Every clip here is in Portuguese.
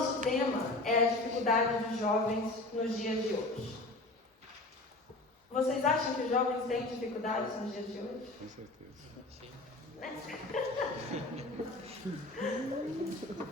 nosso tema é a dificuldade dos jovens nos dias de hoje. Vocês acham que os jovens têm dificuldades nos dias de hoje? Com certeza.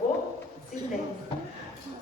Ou se tem.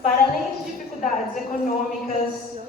Para além de dificuldades econômicas,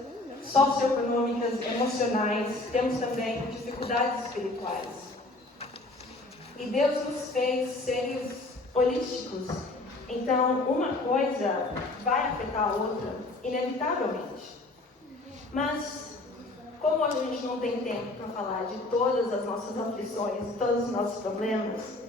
socioeconômicas, emocionais, temos também dificuldades espirituais. E Deus nos fez seres holísticos. Então, uma coisa vai afetar a outra, inevitavelmente. Mas, como a gente não tem tempo para falar de todas as nossas aflições, todos os nossos problemas,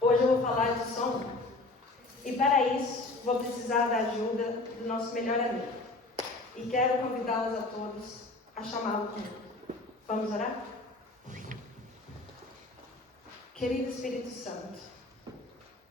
hoje eu vou falar de só um. E para isso, vou precisar da ajuda do nosso melhor amigo. E quero convidá-los a todos a chamá-lo comigo. Vamos orar? Querido Espírito Santo,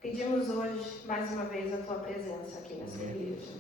pedimos hoje, mais uma vez, a Tua presença aqui nessa igreja.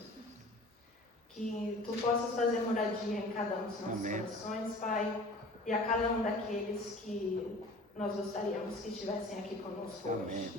Que Tu possas fazer moradia em cada um dos nossos corações, Pai, e a cada um daqueles que nós gostaríamos que estivessem aqui conosco hoje.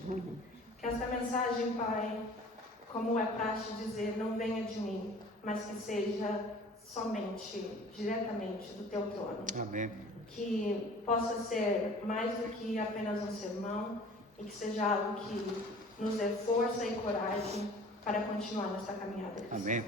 Que esta mensagem, Pai, como é praxe dizer, não venha de mim, mas que seja somente, diretamente do Teu trono. Amém. Que possa ser mais do que apenas um sermão e que seja algo que nos dê força e coragem para continuar nessa caminhada cristã. Amém.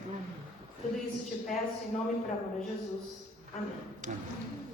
Tudo isso te peço em nome e por amor a Jesus. Amém. Amém.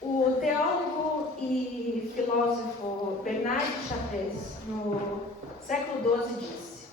O teólogo e filósofo Bernard de Chartres, no século XII, disse: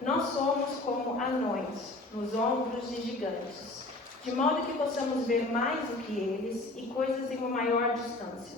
nós somos como anões nos ombros de gigantes, de modo que possamos ver mais do que eles e coisas em uma maior distância,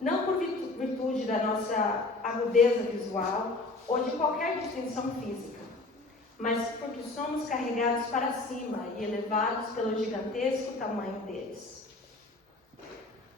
não por virtude da nossa agudeza visual ou de qualquer distinção física, mas porque somos carregados para cima e elevados pelo gigantesco tamanho deles.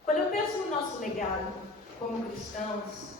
Quando eu penso no nosso legado como cristãos,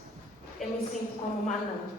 eu me sinto como uma anã,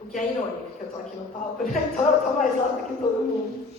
o que é irônico, que eu estou aqui no palco, né? Então eu estou mais alta que todo mundo.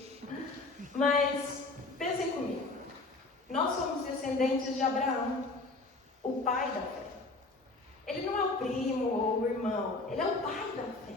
Mas pensem comigo, nós somos descendentes de Abraão, o pai da fé. Ele não é o primo ou o irmão, ele é o pai da fé.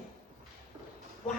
Uau!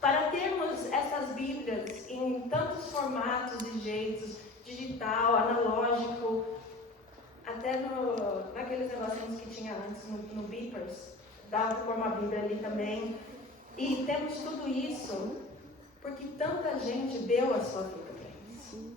Para termos essas Bíblias em tantos formatos e jeitos, digital, analógico, até naqueles negocinhos que tinha antes no Beepers, dava para pôr uma Bíblia ali também. E temos tudo isso porque tanta gente deu a sua vida para isso.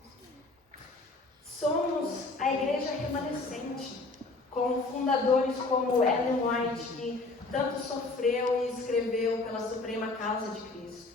Somos a igreja remanescente, com fundadores como Ellen White, que tanto sofreu e escreveu pela suprema causa de Cristo.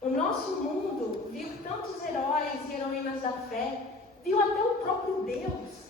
O nosso mundo viu tantos heróis e heroínas da fé, viu até o próprio Deus.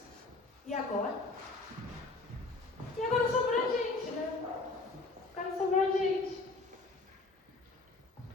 E agora? E agora sobrou a gente, né? Agora sobrou a gente.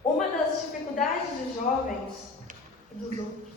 Uma das dificuldades dos jovens e dos outros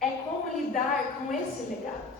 é como lidar com esse legado.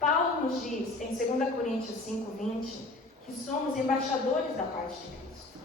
Paulo nos diz em 2 Coríntios 5:20 que somos embaixadores da parte de Cristo.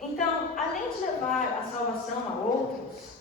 Então, além de levar a salvação a outros,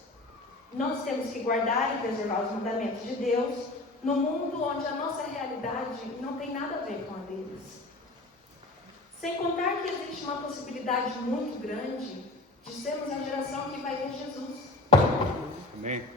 nós temos que guardar e preservar os mandamentos de Deus no mundo onde a nossa realidade não tem nada a ver com a deles. Sem contar que existe uma possibilidade muito grande de sermos a geração que vai ver Jesus. Amém.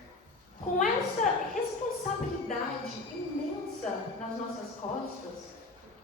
Com essa responsabilidade imensa nas nossas costas,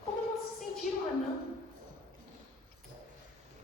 como não se sentir um anão?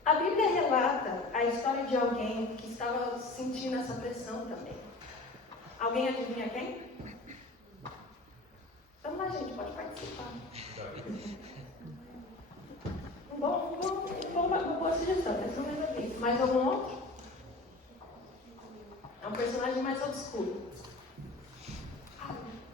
A Bíblia relata a história de alguém que estava sentindo essa pressão também. Alguém adivinha quem? Vamos lá, gente, pode participar. Uma boa sugestão, mas não lembro disso. Mais algum outro? É um personagem mais obscuro.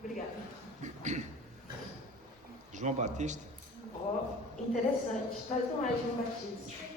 Obrigada. João Batista? Interessante, mas não é João Batista.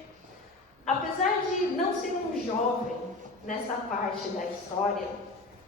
Apesar de não ser um jovem nessa parte da história,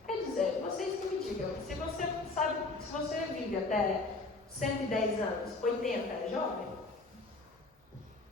quer dizer, vocês que me digam, se você vive até 110 anos, 80 é jovem?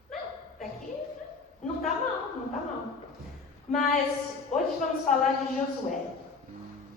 Não, daqui não está mal. Mas hoje vamos falar de Josué.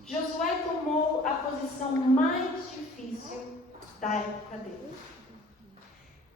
Josué tomou a posição mais difícil da época dele.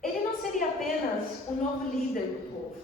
Ele não seria apenas o novo líder do povo,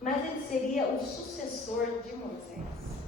mas ele seria o sucessor de Moisés.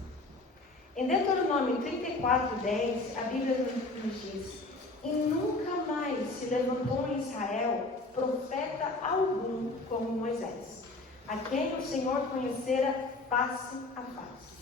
Em Deuteronômio 34:10, a Bíblia nos diz: e nunca mais se levantou em Israel profeta algum como Moisés, a quem o Senhor conhecera face a face.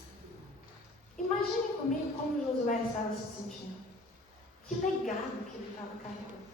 Imagine comigo como Josué estava se sentindo. Que legado que ele estava carregando.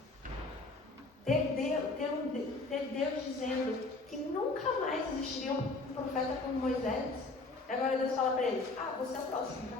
Ter Deus dizendo que nunca mais existiria um profeta como Moisés. E agora Deus fala para ele: você é o próximo, tá?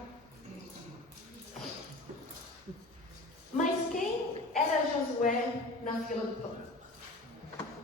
Mas quem era Josué na fila do pão?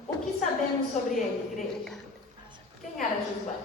O que sabemos sobre ele, igreja? Quem era Josué?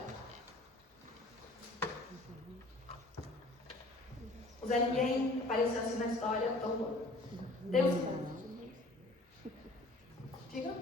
O Zé Ninguém apareceu assim na história, tão bom. Deus sabe. Diga.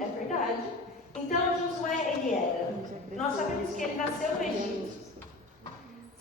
É verdade. Então Josué, ele era. Nós sabemos que ele nasceu no Egito.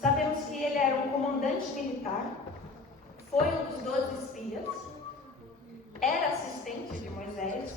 Sabemos que ele era um comandante militar. Foi um dos 12 espias. Era assistente de Moisés.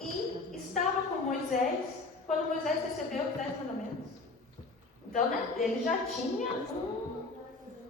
E estava com Moisés quando Moisés recebeu os 10 mandamentos. Então, ele já tinha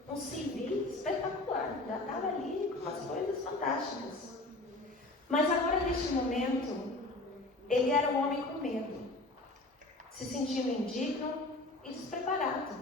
um CV espetacular. Já estava ali com umas coisas fantásticas. Mas agora, neste momento, ele era um homem com medo, se sentindo indigno e despreparado.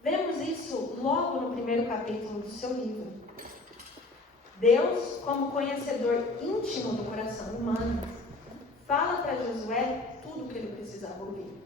Vemos isso logo no primeiro capítulo do seu livro. Deus, como conhecedor íntimo do coração humano, fala para Josué tudo o que ele precisava ouvir.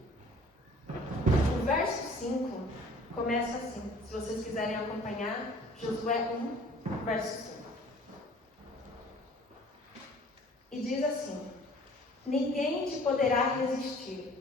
O verso 5 começa assim, se vocês quiserem acompanhar, Josué 1, verso 5. E diz assim: ninguém te poderá resistir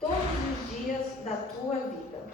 todos os dias da tua vida.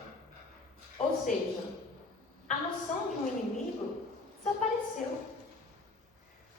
Ou seja, a noção de um inimigo desapareceu.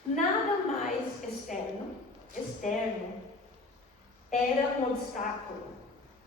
Nada mais externo, era um obstáculo.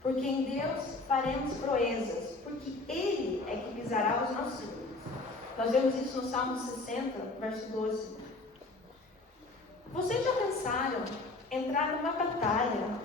Porque em Deus faremos proezas, porque Ele é que pisará os nossos inimigos. Nós vemos isso no Salmo 60, verso 12. Vocês já pensaram em entrar numa batalha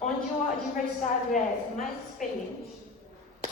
onde o adversário é mais experiente,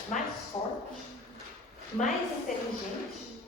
mais forte, mais inteligente,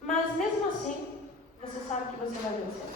mas mesmo assim, você sabe que você vai vencer?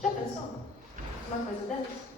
Já pensou uma coisa dessa?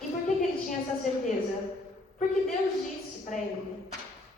E por que ele tinha essa certeza? Porque Deus disse para ele: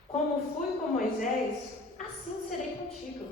como fui com Moisés, assim serei contigo.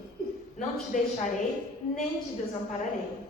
Não te deixarei, nem te desampararei.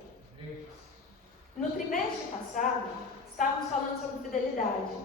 No trimestre passado, estávamos falando sobre fidelidade.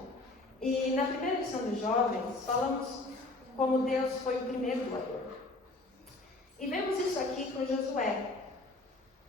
E na primeira lição dos jovens, falamos como Deus foi o primeiro doador. E vemos isso aqui com Josué.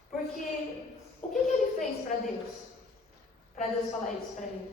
Porque o que ele fez para Deus? Para Deus falar isso para ele?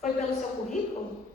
Foi pelo seu currículo?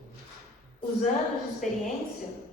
Os anos de experiência?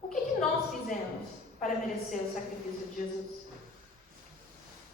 O que nós fizemos para merecer o sacrifício de Jesus?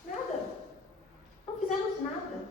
Nada. Não fizemos nada.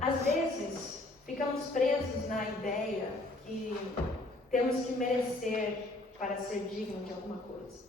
Às vezes, ficamos presos na ideia que temos que merecer para ser digno de alguma coisa.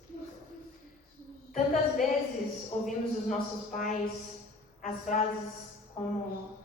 Tantas vezes ouvimos dos nossos pais as frases como: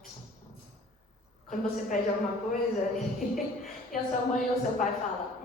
quando você pede alguma coisa e a sua mãe ou seu pai fala: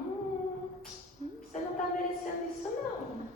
você não está merecendo isso não.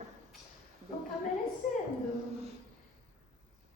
Não está merecendo.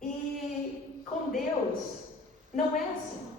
E com Deus não é assim.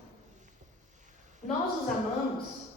Nós os amamos.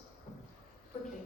Por quê?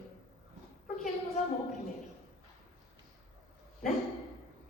Porque Ele nos amou primeiro. Né?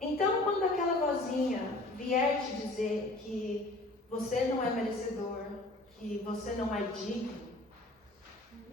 Então, quando aquela vozinha vier te dizer que você não é merecedor, que você não é digno,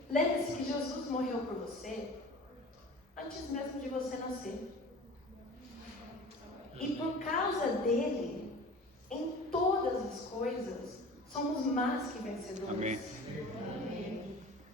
lembre-se que Jesus morreu por você antes mesmo de você nascer. E por causa dele, em todas as coisas, somos mais que vencedores. Amém.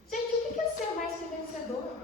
Gente, o que é ser mais que vencedor?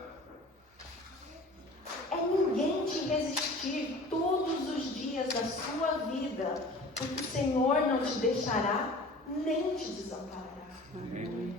É ninguém te resistir todos os dias da sua vida, porque o Senhor não te deixará, nem te desamparará. Amém.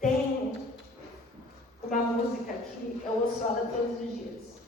Tem uma música que eu ouço ela todos os dias.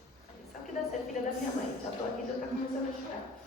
Só que deve ser filha da minha mãe. Já estou aqui, já está começando a chorar.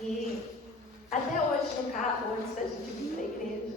E até hoje no carro, antes da gente vir para a igreja,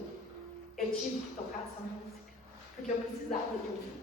eu tive que tocar essa música, porque eu precisava de ouvir.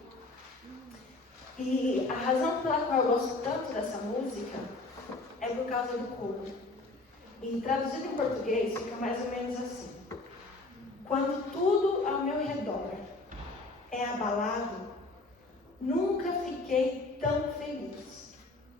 E a razão pela qual eu gosto tanto dessa música é por causa do coro. E traduzido em português fica mais ou menos assim: quando tudo ao meu redor é abalado, nunca fiquei tão feliz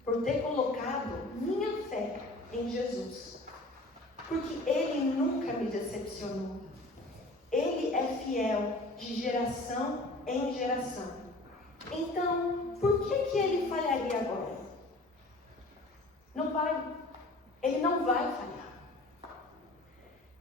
por ter colocado minha fé em Jesus. Porque Ele nunca me decepcionou. Ele é fiel de geração em geração. Então, por que Ele falharia agora? Não vai. Ele não vai falhar.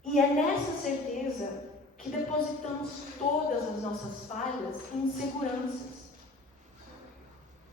E é nessa certeza que depositamos todas as nossas falhas e inseguranças.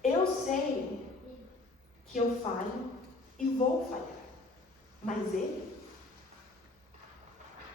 Eu sei que eu falho e vou falhar, mas Ele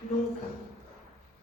nunca,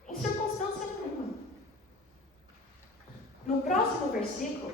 em circunstância nenhuma. No próximo versículo,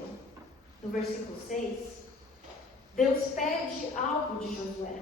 no versículo 6, Deus pede algo de Josué.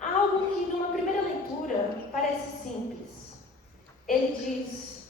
Algo que numa primeira leitura parece simples. Ele diz: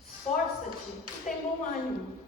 esforça-te e tem bom ânimo.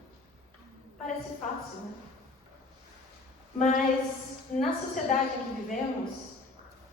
Parece fácil, né? Mas na sociedade em que vivemos,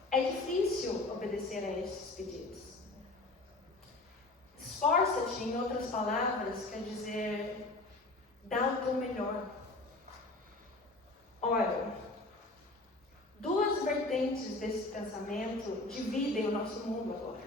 é difícil obedecer a esses pedidos. Esforça-te, em outras palavras, quer dizer, dá o teu melhor. Olha, duas vertentes desse pensamento dividem o nosso mundo agora.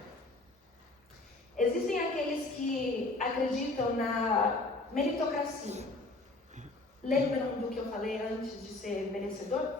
Existem aqueles que acreditam na meritocracia. Lembram do que eu falei antes de ser merecedor?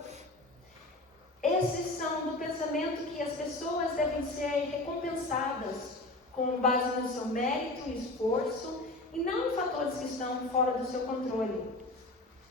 Esses são do pensamento que as pessoas devem ser recompensadas com base no seu mérito e esforço e não em fatores que estão fora do seu controle.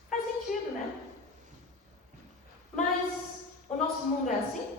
Faz sentido, né? Mas o nosso mundo é assim?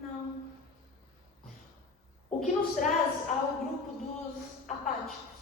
Não. O que nos traz ao grupo dos apáticos,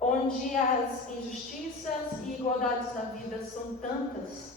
onde as injustiças e igualdades na vida são tantas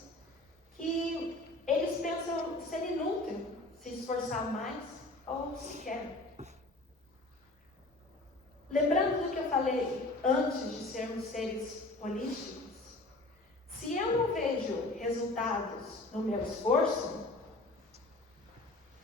que eles pensam ser inútil se esforçar mais ou sequer. Lembrando do que eu falei antes de sermos seres holísticos, se eu não vejo resultados no meu esforço,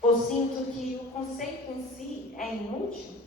ou sinto que o conceito em si é inútil,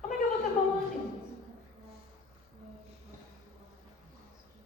como é que eu vou ter bom ânimo?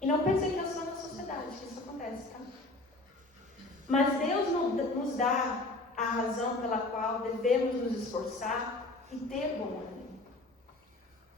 E não pensem que é só na sociedade que isso acontece, tá? Mas Deus nos dá a razão pela qual devemos nos esforçar e ter bom ânimo.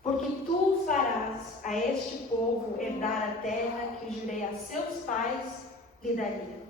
Porque tu farás a este povo herdar a terra que jurei a seus pais lhe daria.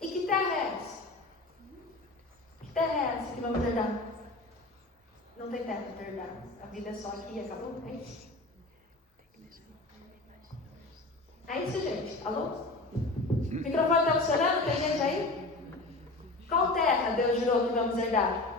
E que terra é essa? Que terra é essa que vamos herdar? Não tem terra para herdar. A vida é só aqui e acabou. É isso. É isso, gente. Alô? O microfone está funcionando? Tem gente aí? Qual terra Deus jurou que vamos herdar?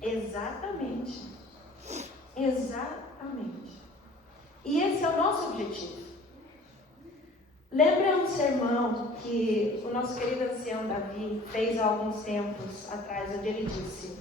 Exatamente. Exatamente. E esse é o nosso objetivo. Lembra um sermão que o nosso querido ancião Davi fez há alguns tempos atrás, onde ele disse: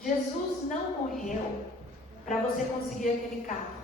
Jesus não morreu para você conseguir aquele carro,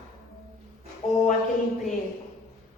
ou aquele emprego,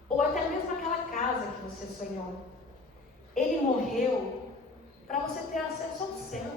ou até mesmo aquela casa que você sonhou. Ele morreu para você ter acesso ao céu,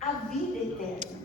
à vida eterna.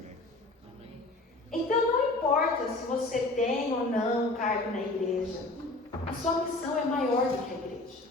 Então não importa se você tem ou não um cargo na igreja, a sua missão é maior do que a igreja.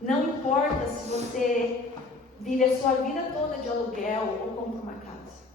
Não importa se você vive a sua vida toda de aluguel ou compra uma casa,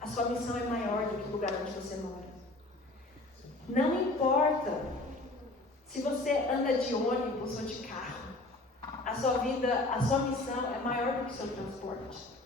a sua missão é maior do que o lugar onde você mora. Não importa se você anda de ônibus ou de carro, a sua missão é maior do que o seu transporte.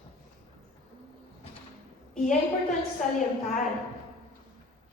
E é importante salientar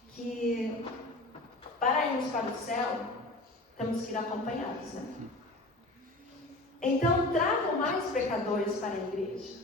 que para irmos para o céu, temos que ir acompanhados, né? Então, tragam mais pecadores para a igreja.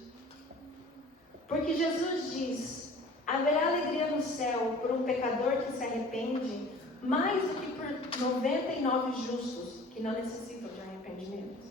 Porque Jesus diz Haverá alegria no céu por um pecador que se arrepende, mais do que por 99 justos que não necessitam de arrependimento.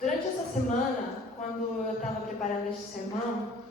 Durante essa semana, quando eu estava preparando este sermão,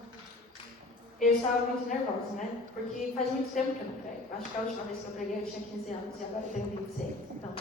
eu estava muito nervosa, né? Porque faz muito tempo que eu não prego. Acho que a última vez que eu preguei eu tinha 15 anos e agora eu tenho 26, então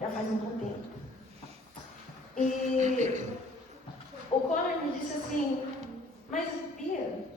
já faz um bom tempo. E o Conor me disse assim: mas Bia,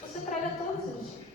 você prega todos os dias.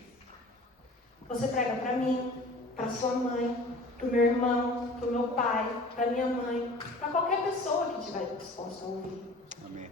Você prega para mim, para sua mãe, para o meu irmão, para o meu pai, para minha mãe, para qualquer pessoa que estiver disposta a ouvir. Amém.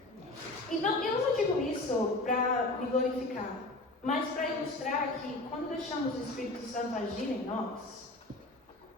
E não, eu não digo isso para me glorificar, mas para ilustrar que quando deixamos o Espírito Santo agir em nós,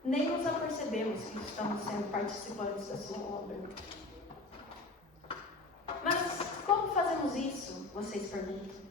nem nos apercebemos que estamos sendo participantes da sua obra. Mas como fazemos isso? Vocês perguntam.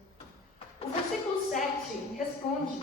O versículo 7 responde: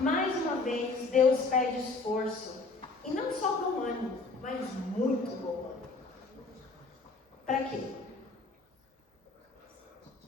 mais uma vez Deus pede esforço, e não só bom ânimo, mas muito bom ânimo. Para quê?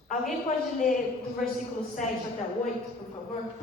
Alguém pode ler do versículo 7 até o 8, por favor?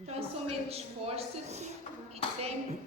Então somente esforça-te e tem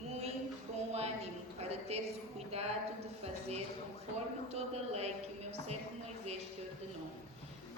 muito bom ânimo para teres o cuidado de fazer conforme toda a lei que o meu servo Moisés te ordenou.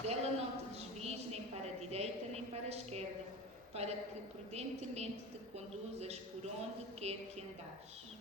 Dela não te desvies nem para a direita nem para a esquerda, para que prudentemente te conduzas por onde quer que andares.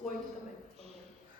O 8 também.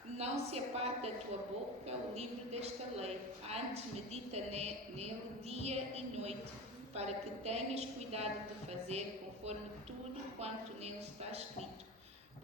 Não se aparte da tua boca o livro desta lei, antes medita nele dia e noite, para que tenhas cuidado de fazer conforme tudo quanto nele está escrito,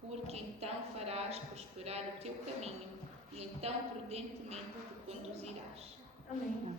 porque então farás prosperar o teu caminho e então prudentemente te conduzirás. Amém.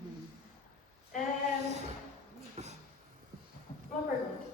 Uma pergunta.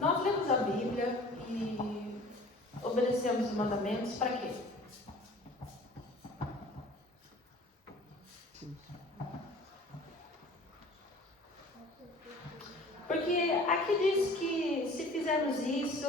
Nós lemos a Bíblia e obedecemos os mandamentos para quê? Porque aqui diz que se fizermos isso,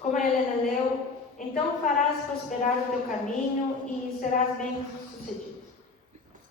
como a Helena leu, então farás prosperar o teu caminho e serás bem sucedido.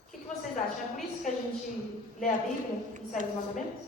O que vocês acham? É por isso que a gente lê a Bíblia e segue os mandamentos?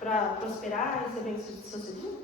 Para prosperar e ser bem sucedido?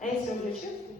É esse o objetivo?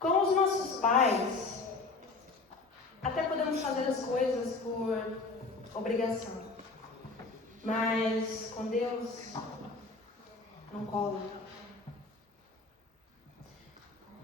Com os nossos pais, até podemos fazer as coisas por obrigação, mas com Deus não cola.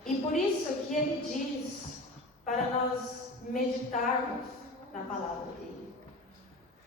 E por isso que Ele diz para nós meditarmos na palavra dele,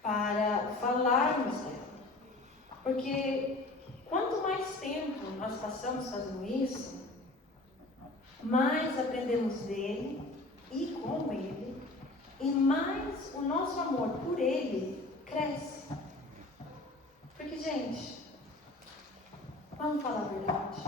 para falarmos dela. Porque quanto mais tempo nós passamos fazendo isso, mais aprendemos dele e com ele, e mais o nosso amor por ele cresce. Porque, gente, vamos falar a verdade,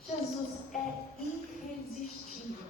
Jesus é irresistível.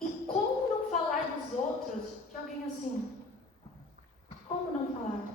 E como não falar dos outros de alguém assim? Como não falar?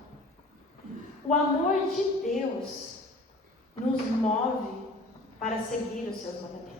O amor de Deus nos move para seguir os seus mandamentos.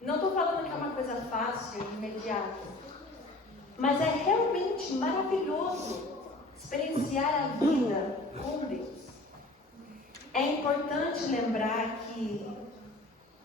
Não estou falando que é uma coisa fácil e imediata, mas é realmente maravilhoso experienciar a vida com Deus. É importante lembrar que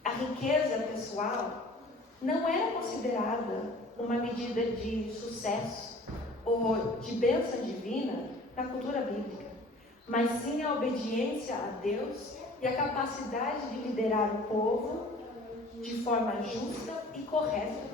a riqueza pessoal não era considerada uma medida de sucesso ou de bênção divina na cultura bíblica, mas sim a obediência a Deus e a capacidade de liderar o povo de forma justa e correta.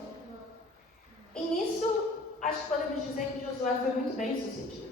E nisso, acho que podemos dizer que Josué foi muito bem sucedido.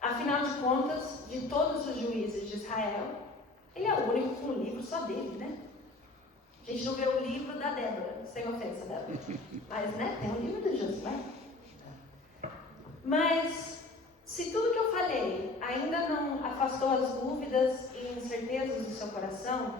Afinal de contas, de todos os juízes de Israel, ele é o único com um livro só dele, né? A gente não vê o livro da Débora, sem ofensa, Débora. Mas, né, tem um livro de Josué. Mas, se tudo que eu falei ainda não afastou as dúvidas e incertezas do seu coração,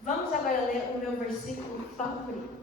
vamos agora ler o meu versículo favorito.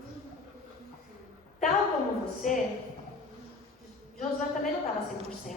Tal como você, Josué também não estava 100%.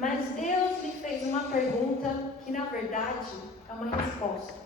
Mas Deus lhe fez uma pergunta que, na verdade, é uma resposta.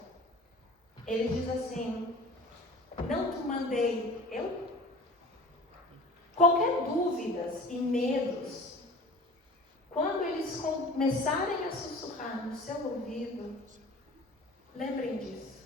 Ele diz assim: não te mandei eu? Qualquer dúvidas e medos, quando eles começarem a sussurrar no seu ouvido, lembrem disso.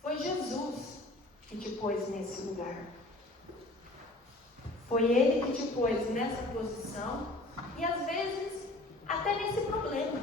Foi Jesus que te pôs nesse lugar. Foi Ele que te pôs nessa posição e às vezes até nesse problema.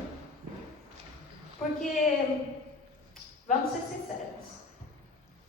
Porque, vamos ser sinceros,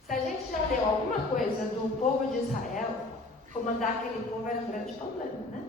se a gente já leu alguma coisa do povo de Israel, comandar aquele povo era um grande problema, né?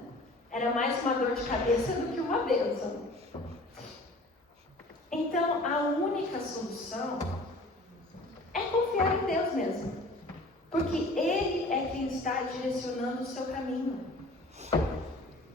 Era mais uma dor de cabeça do que uma bênção. Então, a única solução é confiar em Deus mesmo. Porque Ele é quem está direcionando o seu caminho.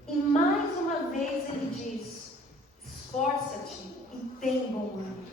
E mais uma vez Ele diz: esforça-te e tem bom ânimo.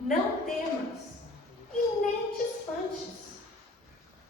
Não temas e nem te espantes,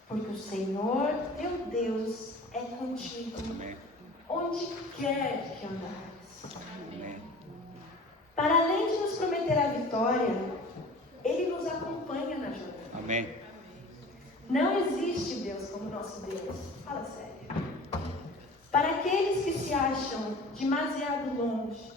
porque o Senhor, teu Deus, é contigo, onde quer que andares. Para além de nos prometer a vitória, Ele nos acompanha na jornada. Amém. Não existe Deus como nosso Deus. Fala sério. Para aqueles que se acham demasiado longe,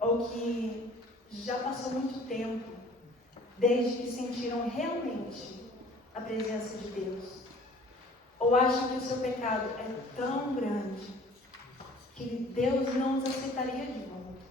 ou que já passou muito tempo desde que sentiram realmente a presença de Deus, ou acham que o seu pecado é tão grande que Deus não os aceitaria de volta,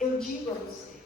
eu digo a você: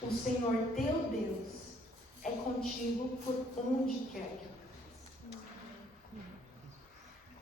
o Senhor teu Deus é contigo por onde quer que vá.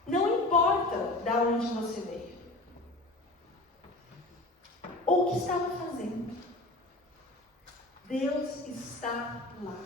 Não importa de onde você veio, ou o que estava fazendo, Deus está lá,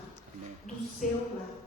do seu lado.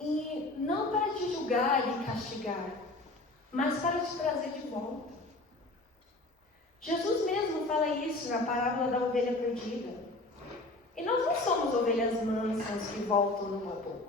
E não para te julgar e castigar, mas para te trazer de volta. Jesus mesmo fala isso na parábola da ovelha perdida. E nós não somos ovelhas mansas que voltam numa boa.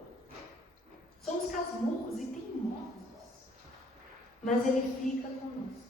Somos casmurros e teimosos. Mas Ele fica conosco,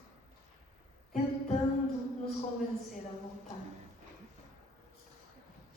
tentando nos convencer a voltar.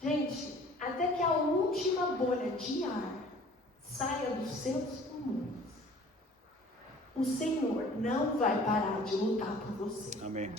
Gente, até que a última bolha de ar saia dos seus pulmões, o Senhor não vai parar de lutar por você. Amém.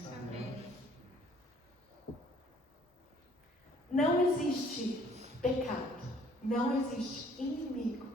Não existe pecado, não existe inimigo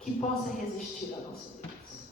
que possa resistir ao nosso Deus.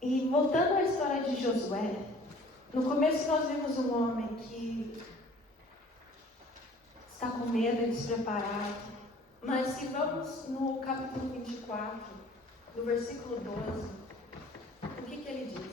E voltando à história de Josué, no começo nós vimos um homem que está com medo e despreparado. Mas se vamos no capítulo 24, no versículo 12, o que ele diz?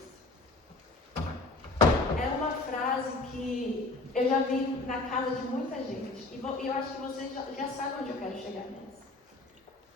É uma frase que eu já vi na casa de muita gente. E eu acho que vocês já sabem onde eu quero chegar nessa.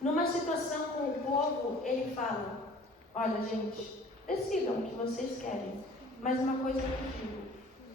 Numa situação com o povo, ele fala: olha, gente, decidam o que vocês querem. Mas uma coisa eu digo: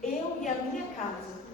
eu e a minha casa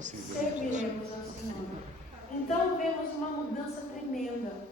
serviremos ao Senhor. Então vemos uma mudança tremenda,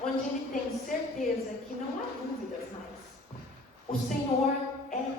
onde ele tem certeza que não há dúvidas mais. O Senhor é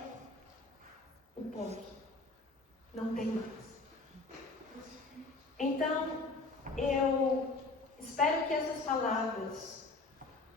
o ponto. Não tem mais. Então, eu espero que essas palavras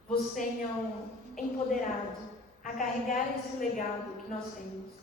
vos tenham empoderado a carregar esse legado que nós temos.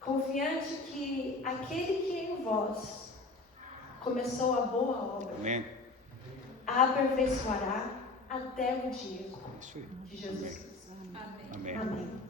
Confiante que aquele que em vós começou a boa obra, Amém. a aperfeiçoará até o dia de Jesus. Amém. Amém.